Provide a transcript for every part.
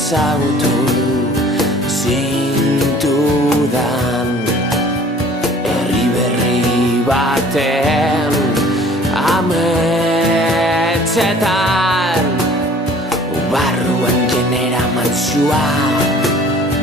ezagutu zintudan herri berri baten ametsetan barruan jenera mantsua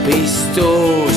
piztu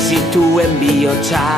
zituen bihotza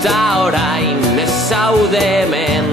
ta orain ez zaude hemen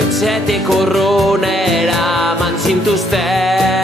etxetik urrunera eman zintuzten.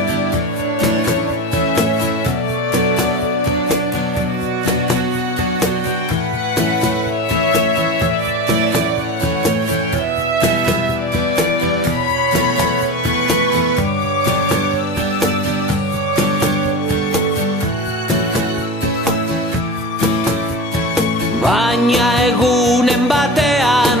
Baina egunen batean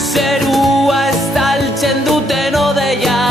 zerua estaltzen duten odeia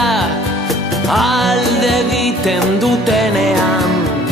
alde egiten dutenean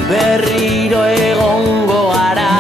berriro egongo gara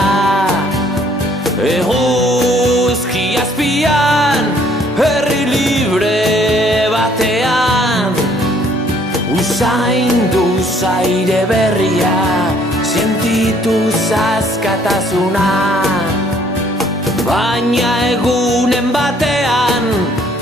eguzki azpian herri libre batean usaindu zaire berria sentitu askatasuna. Baina egunen batean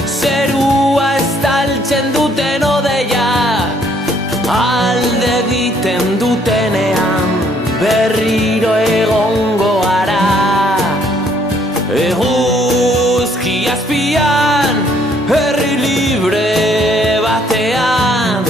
zerua estaltzen duten odeia alde egiten dutenean berriro egongo gara eguzki azpian herri libre batean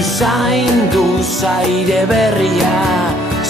usaindu zaire berria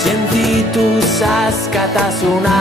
sentitu askatasuna.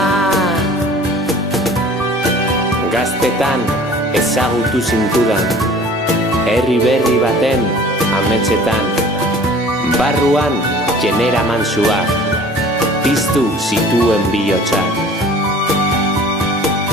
Gaztetan ezagutu zintudan herri berri baten ametsetan barruan jenera mansuak piztu zituen bihotzak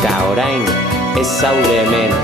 ta orain ez zaude hemen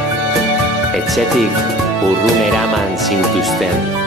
etxetik urrunera eman zintuzten.